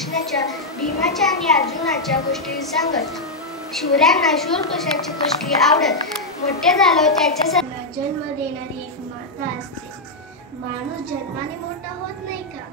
कृष्णाच्या, भीमाच्या आणि अर्जुनाच्या गोष्टी सांगत. शूरांना शूरपशाच्या गोष्टी आवडत. मोठे झाल्यावर त्यांच्या जन्म देणारी एक माता असते. माणूस जन्माने मोठा होत नाही का?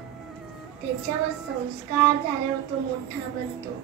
त्याच्यावर संस्कार झाल्यावर तो मोठा बनतो,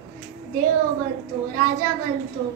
देव बनतो, राजा बनतो.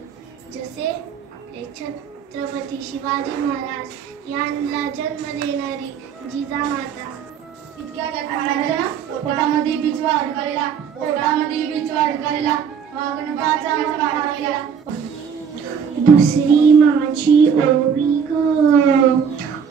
जसे आपले छत्रपती शिवाजी महाराज यांना जन्म देणारी जिजामाता. इतक्या महाराजांना पोटामध्ये बिचवा अडकलेला, पोटामध्ये बिचवा अडकलेला, वाघनकाचा मारा केला. दुसरी माझी ओवी ग,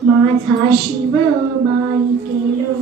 माझा शिवबाई केलो,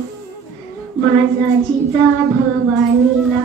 माझा जिजा भवानीला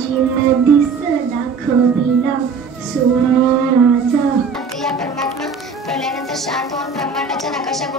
जिन दिस दाखविला सोन्याचा. या परमात्मा प्रलयानंतर शांत होऊन ब्रह्मांडाच्या नकाशा